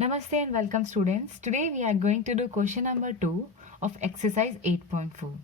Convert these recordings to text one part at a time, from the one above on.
Namaste and welcome students. Today we are going to do question number 2 of exercise 8.4.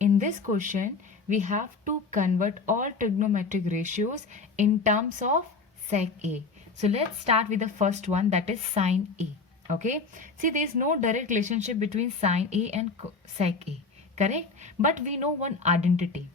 In this question, we have to convert all trigonometric ratios in terms of sec A. So let's start with the first one, that is sine A. Okay. See, there is no direct relationship between sine A and sec A. Correct? But we know one identity.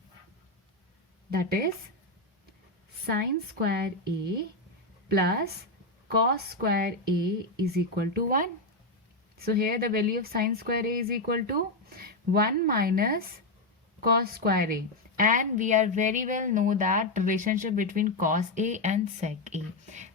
That is sine square A plus cos square A is equal to 1. So here the value of sine square A is equal to 1 minus cos square A. And we are very well know that relationship between cos A and sec A.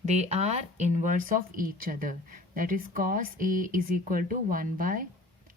They are inverse of each other. That is cos A is equal to 1 by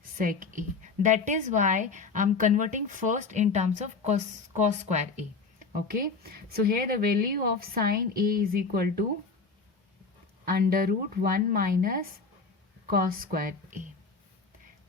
sec A. That is why I am converting first in terms of cos square A. Okay. So here the value of sine A is equal to under root 1 minus cos square A.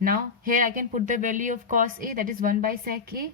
Now here I can put the value of cos A, that is 1 by sec A.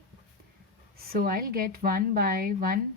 So I'll get 1 by 1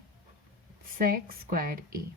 sec square A.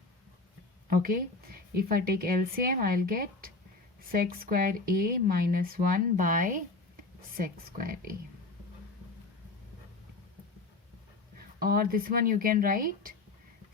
Okay. If I take LCM, I'll get sec square A minus 1 by sec square A. Or this one you can write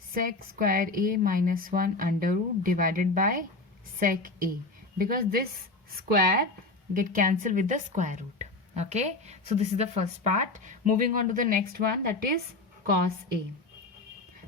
sec square A minus 1 under root divided by sec A, because this square get cancelled with the square root. Okay, so this is the first part. Moving on to the next one, that is cos A.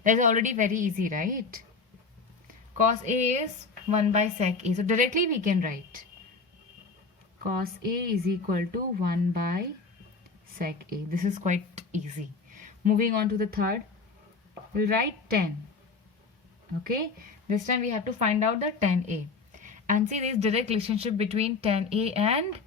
That is already very easy, right? Cos A is 1 by sec A. So directly we can write cos A is equal to 1 by sec A. This is quite easy. Moving on to the third, we'll write 10. Okay, this time we have to find out the 10A. And see, this direct relationship between 10A and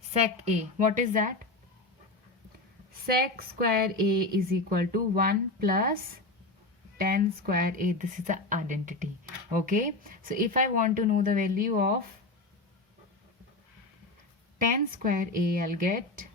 sec A. What is that? Sec square A is equal to 1 plus 10 square A. This is the identity. Okay, so if I want to know the value of 10 square A, I'll get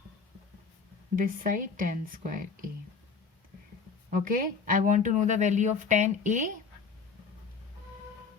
this side 10 square A. Okay, I want to know the value of 10A.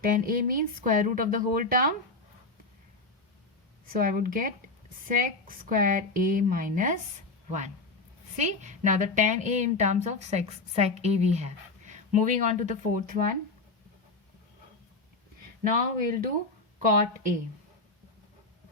10A means square root of the whole term. So I would get sec square A minus 1. See, now the 10A in terms of sec A we have. Moving on to the fourth one. Now we'll do cot A.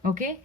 Okay,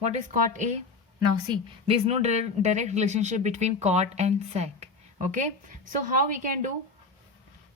what is cot A? Now see, there is no direct relationship between cot and sec. Okay, so how we can do?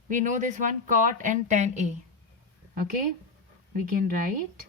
We know this one, cot and 10A. Okay, we can write,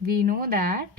we know that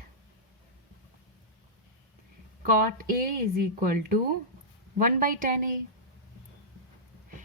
cot A is equal to 1 by 10A.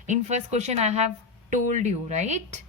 In first question I have told you, right?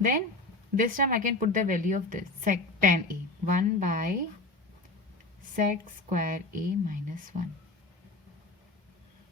Then this time I can put the value of this sec 10A, 1 by sec square A minus 1.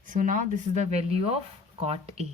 So now this is the value of cot A.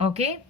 Okay,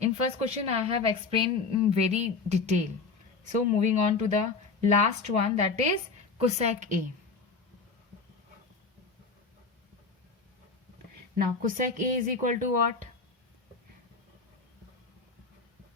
in first question I have explained in very detail. So moving on to the last one, that is cosec A. Now cosec A is equal to what?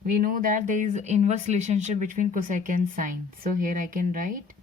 We know that there is inverse relationship between cosec and sine. So here I can write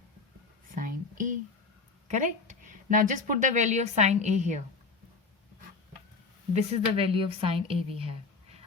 sine A. Correct? Now just put the value of sine A here. This is the value of sine A we have.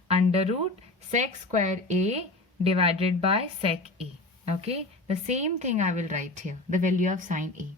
Under root sec square A divided by sec A. Okay, the same thing I will write here, the value of sine A.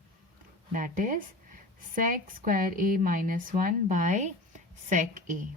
That is sec square A minus 1 by sec A.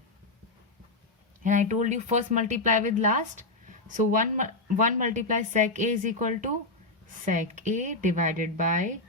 And I told you first multiply with last. So 1 multiply sec A is equal to sec A divided by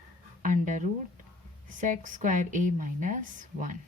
under root sec square A minus 1.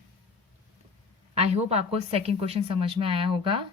I hope आपको second question समझ में आया होगा.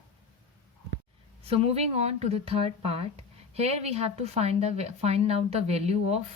So moving on to the third part, here we have to find out the value of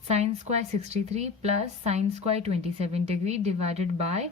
sine square 63 plus sine square 27 degree divided by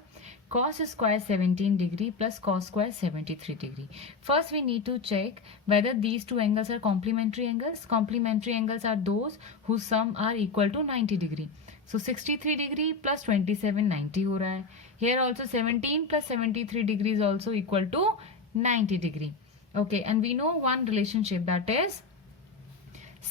cos square 17 degree plus cos square 73 degree. First we need to check whether these two angles are complementary angles. Complementary angles are those whose sum are equal to 90 degree. So 63 degree plus 27 90 हो रहा है. Here also 17 plus 73 degree is also equal to 90 degree. Okay, and we know one relationship, that is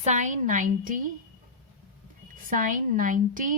sin 90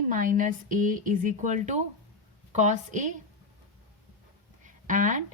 minus a is equal to cos a, and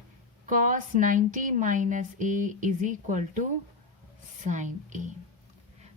cos 90 minus a is equal to sin a.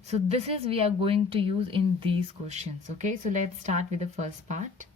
So this is we are going to use in these questions. Okay, so let's start with the first part.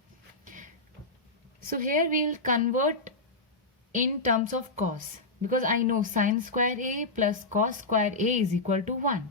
So here we will convert in terms of cos, because I know sin square a plus cos square a is equal to 1.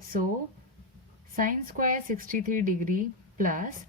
So sin square 63 degree plus,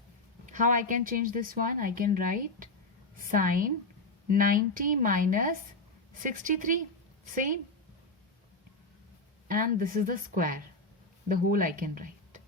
how I can change this one? I can write sin 90 minus 63, same, and this is the square, the whole I can write.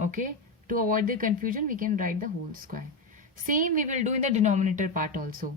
Okay, to avoid the confusion we can write the whole square. Same we will do in the denominator part also.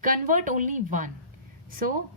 Convert only one. So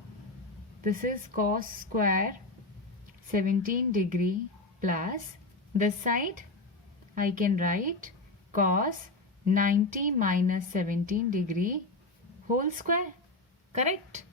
this is cos square 17 degree plus this side I can write cos 90 minus 17 degree whole square. Correct?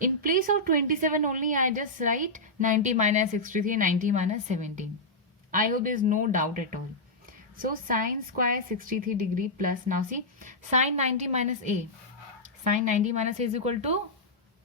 In place of 27 only I just write 90 minus 63, 90 minus 17. I hope there is no doubt at all. So sin square 63 degree plus, now see, sin 90 minus a. Sin 90 minus a is equal to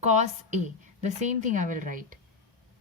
cos a. The same thing I will write.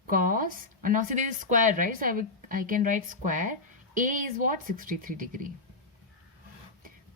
Cos, and now see this is square, right? So I can write square. A is what? 63 degree.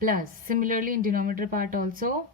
Plus, similarly in denominator part also,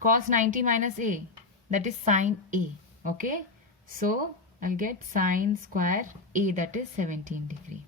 cos 90 minus a, that is sin a. Okay? So I'll get sin square a, that is 17 degree.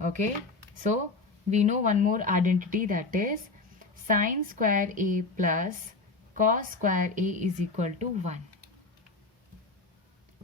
Okay? So we know one more identity, that is sin square a plus cos square a is equal to 1.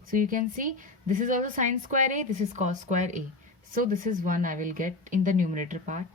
So you can see this is also sin square a, this is cos square a. So this is 1 I will get in the numerator part.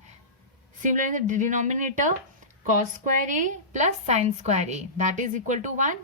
Similarly in the denominator, cos square a plus sin square a, that is equal to 1.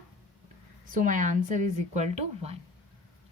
So my answer is equal to 1.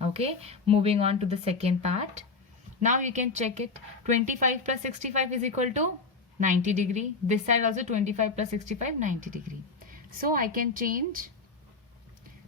Okay, moving on to the second part. Now you can check it. 25 plus 65 is equal to 90 degree. This side also 25 plus 65, 90 degree. So I can change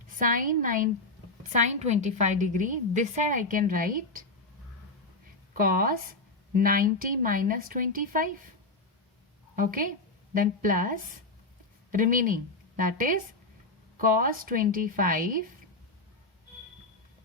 sin 25 degree. This side I can write cos 90 minus 25. Okay, then plus remaining, that is cos 25.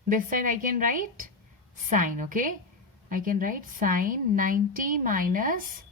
This side I can write sin. Okay, I can write sin 90 minus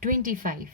25.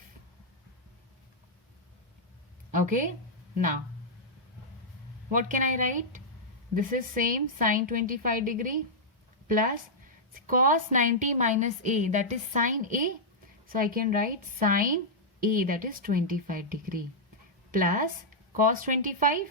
Okay, now what can I write? This is same sin 25 degree plus cos 90 minus a, that is sin a. So I can write sin a, that is 25 degree, plus cos 25.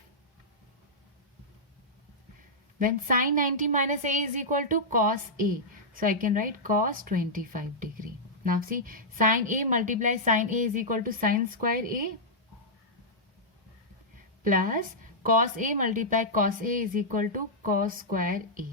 Then sin 90 minus a is equal to cos a. So I can write cos 25 degree. Now see, sin a multiplies sin a is equal to sin square a, plus cos a multiply cos a is equal to cos square a,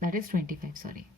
that is 25, sorry.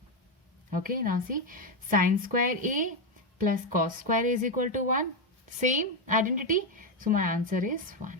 Okay, now see, sin square a plus cos square a is equal to 1. Same identity. So my answer is 1.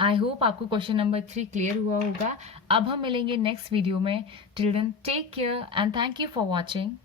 I hope आपको question number 3 clear हुआ होगा. अब हम मिलेंगे next video में. Till then take care and thank you for watching.